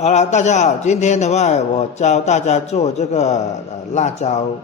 好了，大家好，今天的话，我教大家做这个辣椒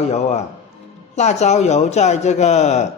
油啊。辣椒油在这个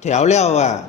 调料啊，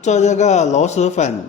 做这个螺蛳粉，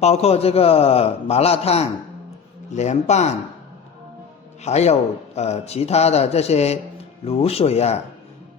包括这个麻辣烫、凉拌，还有其他的这些卤水啊，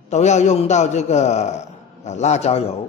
都要用到这个辣椒油。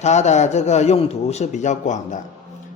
它的这个用途是比较广的，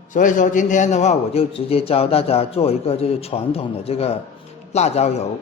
所以说今天的话，我就直接教大家做一个就是传统的这个辣椒油，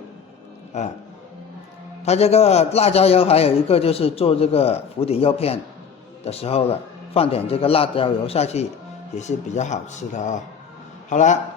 它这个辣椒油还有一个就是做这个福鼎肉片的时候了，放点这个辣椒油下去也是比较好吃的啊。好了，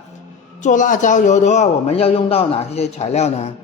做辣椒油的话，我们要用到哪些材料呢？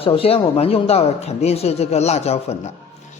首先我们用到的肯定是这个辣椒粉了。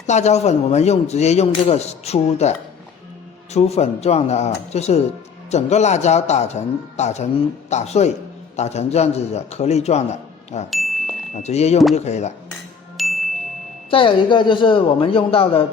辣椒粉我们直接用这个粗粉状的啊，就是整个辣椒打碎，打成这样子的颗粒状的直接用就可以了。再有一个就是我们用到的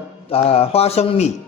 花生米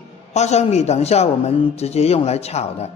等一下我们直接用来炒的，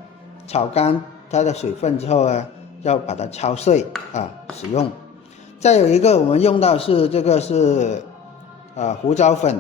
炒干它的水分之后呢，要把它敲碎使用。再有一个我们用到是这个是胡椒粉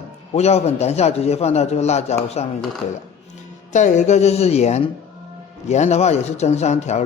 等一下直接放到这个辣椒上面就可以了。再有一个就是盐的话也是蒸香调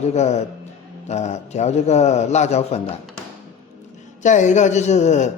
这个辣椒粉的。再有一个就是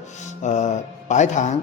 白糖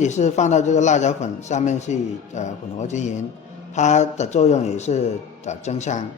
也是放到这个辣椒粉上面去混合均匀，它的作用也是蒸香。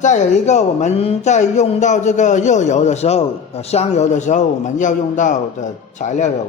再有一个我们在用到这个热油的时候，香油的时候，我们要用到的材料有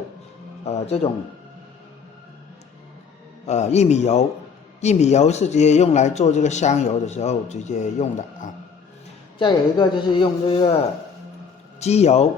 这种薏米油是直接用来做这个香油的时候直接用的啊。再有一个就是用这个鸡油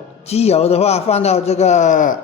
的话放到这个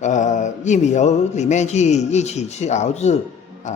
薏米油里面去一起去熬制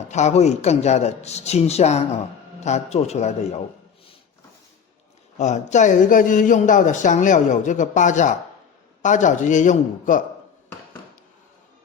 它会更加的清香它做出来的油。再有一个就是用到的香料有这个八角直接用5个。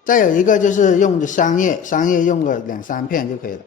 再有一个就是用的香叶用个2-3片就可以了。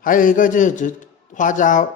还有一个就是花椒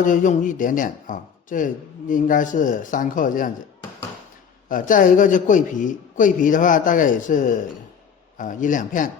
就用一点点这应该是3克这样子。再有一个就桂皮的话大概也是1-2片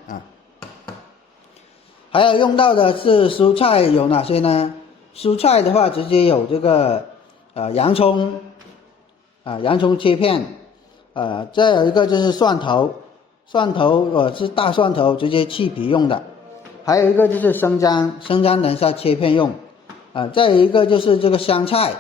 还有用到的是蔬菜有哪些呢？蔬菜的话直接有这个洋葱切片再有一个就是蒜头是大蒜头直接去皮用的。还有一个就是生姜等一下切片用再有一个就是这个香菜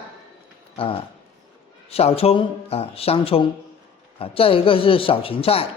小葱香葱再有一个是小芹菜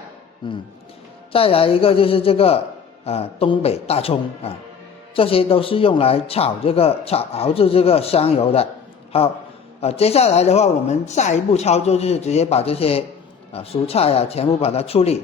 再来一个就是这个东北大葱这些都是用来熬制这个香油的。好接下来的话我们下一步操作就是直接把这些蔬菜全部把它处理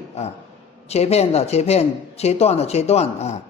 切片的切片，切断的切断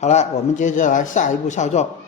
好了，我们接着来下一步操作。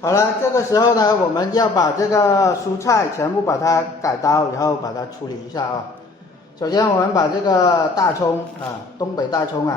好了，这个时候呢，我们要把这个蔬菜全部把它改刀，然后把它处理一下首先我们把这个大葱东北大葱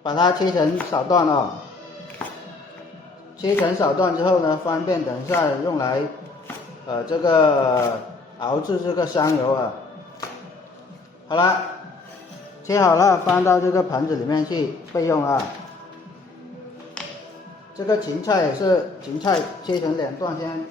把它切成小段切成小段之后呢，方便等一下用来这个熬制这个香油好了，切好了放到这个盆子里面去备用这个芹菜也是切成2段先，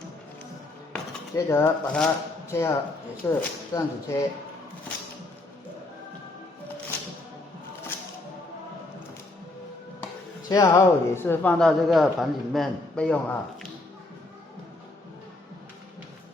接着把它切好，也是这样子切。切好后也是放到这个盆子里面备用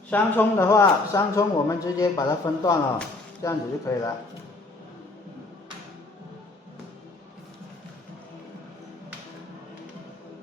香葱的话，我们直接把它分段这样子就可以了。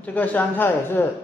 这个香菜也是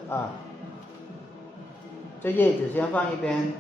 这叶子先放一边，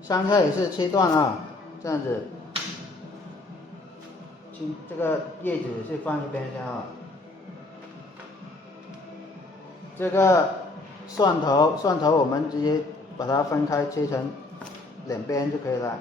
香菜也是切断这样子，这个叶子也是放一边先这个蒜头我们直接把它分开切成2边就可以了。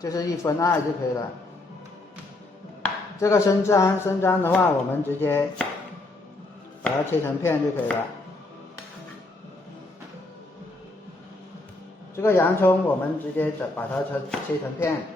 就是1/2就可以了。这个生姜的话，我们直接把它切成片就可以了。这个洋葱我们直接把它切成片，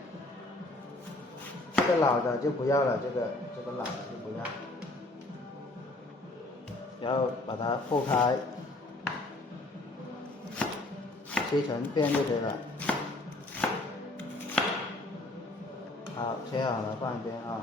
这个老的就不要了，这个老的就不要，然后把它破开，切成片就可以了。好，切好了放一边啊。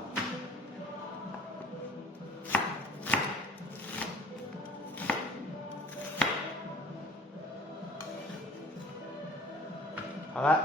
好了，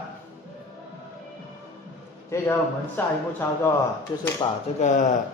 接着我们下一步操作就是把这个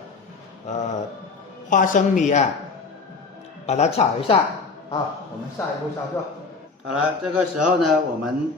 花生米啊，把它炒一下啊。我们下一步操作。好了，这个时候呢，我们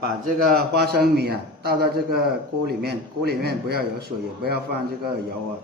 把这个花生米啊倒到这个锅里面，锅里面不要有水，也不要放这个油啊，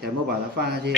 全部把它放下去，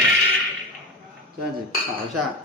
这样子炒一下，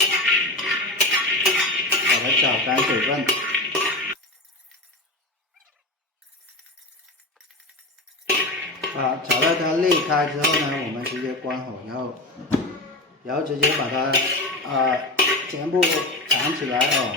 把它炒干水分。炒到它裂开之后呢，我们直接关火，然后直接把它全部铲起来哦，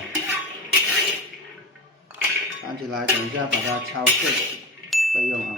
铲起来，等一下把它敲碎备用啊。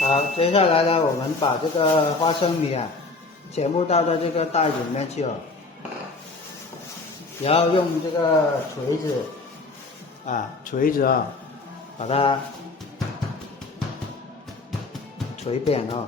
好，接下来呢，我们把这个花生米啊，全部倒到这个袋子里面去哦，然后用这个锤子把它捶扁哦。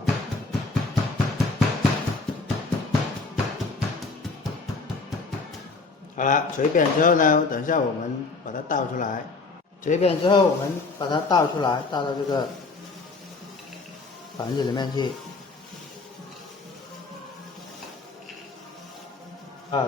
好了，捶扁之后呢，等一下我们把它倒出来。捶扁之后，我们把它倒出来，倒到这个盘子里面去。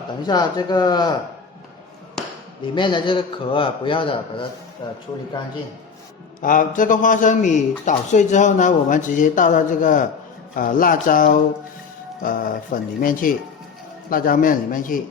等一下这个里面的这个壳啊，不要的，把它处理干净。好，这个花生米捣碎之后呢，我们直接倒到这个辣椒粉里面去，辣椒面里面去，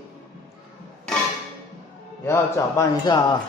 然后搅拌一下啊。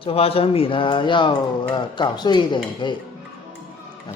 这花生米呢要搞碎一点也可以，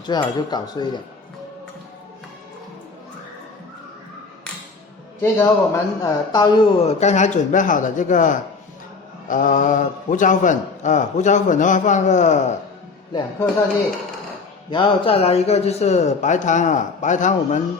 最好就搞碎一点。接着我们倒入刚才准备好的这个胡椒粉胡椒粉的话放个2克下去，然后再来一个就是白糖白糖我们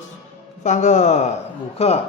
放个5克。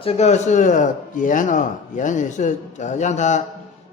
这个是盐盐也是让它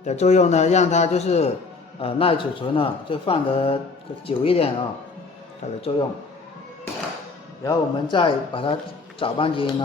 的作用呢，让它就是耐储存就放得久一点它的作用。然后我们再把它搅拌均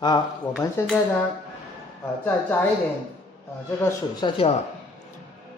好，我们现在呢再加一点这个水下去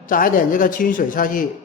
加一点这个清水下去。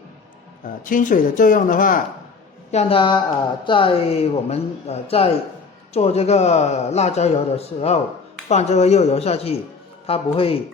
清水的作用的话，让它在我们在做这个辣椒油的时候放这个热油下去，它不会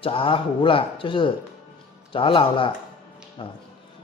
炸糊了，就是炸老了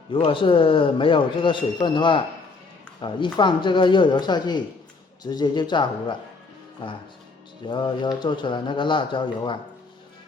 如果是没有这个水分的话一放这个热油下去，直接就炸糊了然后做出来那个辣椒油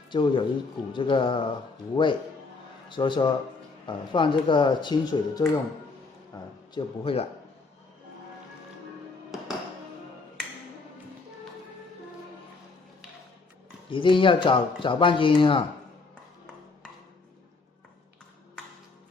就有一股这个糊味，所以说放这个清水的作用就不会了。一定要搅拌均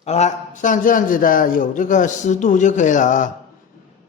好了，像这样子的有这个湿度就可以了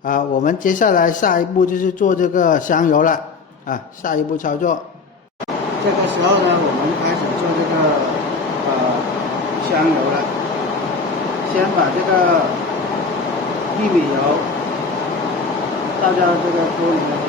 我们接下来下一步就是做这个香油了下一步操作。这个时候呢，我们开始做这个香油了。先把这个玉米油倒到这个锅里面去，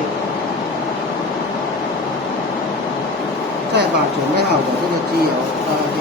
再把准备好的这个鸡油倒下去，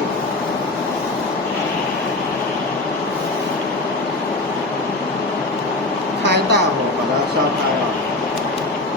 开大火把它烧开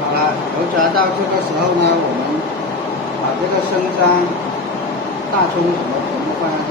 好了，油炸到这个时候呢，我们把这个生姜、大葱什么全部放下去。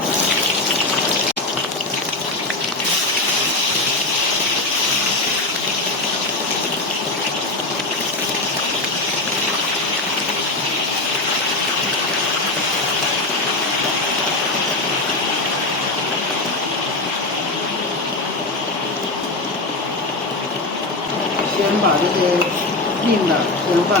硬的鲜饭。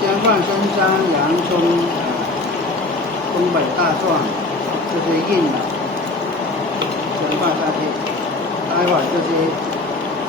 鲜饭、生姜、洋葱，东北大蒜，这些硬的先放下去，待会儿这些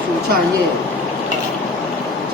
蔬菜叶在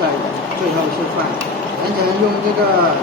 最后是放。完全用这个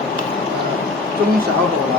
中小火来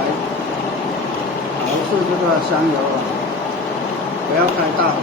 熬制这个香油啊，不要开大火，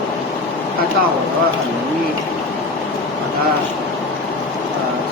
开大火的话很容易把它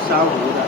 烧糊的。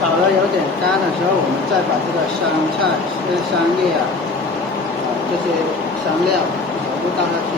炒的有点干的时候，我们再把这个香菜、香叶这些香料全部倒下去。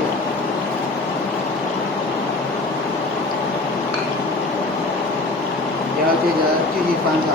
然后接着继续翻炒，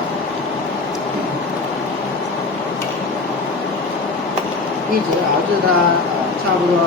一直熬至它差不多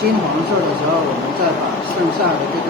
金黄色的时候，我们再把剩下的这个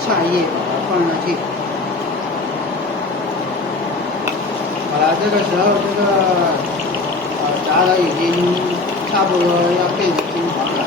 菜叶把它放下去。好了，这个时候这个炸的已经差不多要变成金黄了，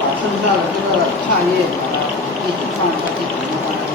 把剩下的这个菜叶把它一起放下去，全部放下去。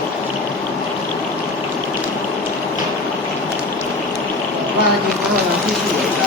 放下去之后呢，继续煸它，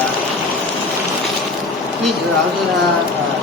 一直熬至它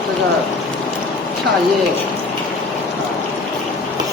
这个菜叶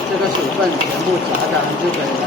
这个水分全部炸干就可以了。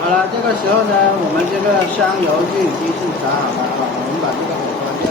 好了，这个时候呢，我们这个香油就已经是炸好了啊，我们把这个火关掉，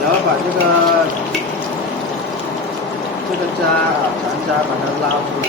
然后把这个渣残渣把它捞出来。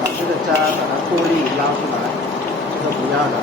把这个渣把它过滤捞出来，这个不要的。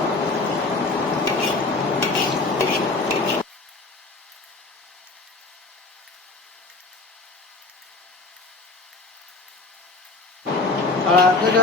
好了，这个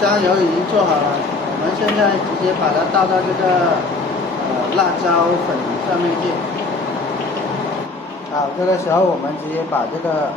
香油已经做好了，我们现在直接把它倒到这个辣椒粉上面去。好，这个时候我们直接把这个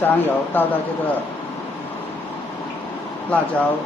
香油倒到这个辣椒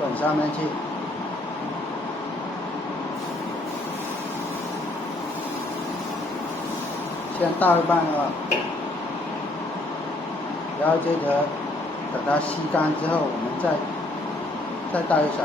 粉上面去。先倒一半了，然后接着等它吸干之后，我们再倒一勺，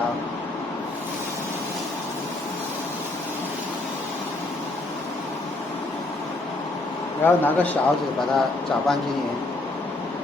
然后拿个勺子把它搅拌均匀，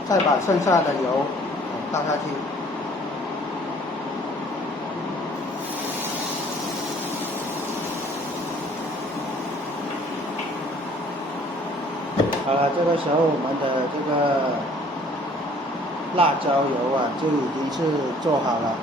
再把剩下的油倒下去。好了，这个时候我们的这个辣椒油就已经是做好了。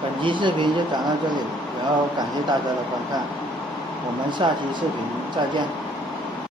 本期视频就讲到这里，然后感谢大家的观看，我们下期视频再见。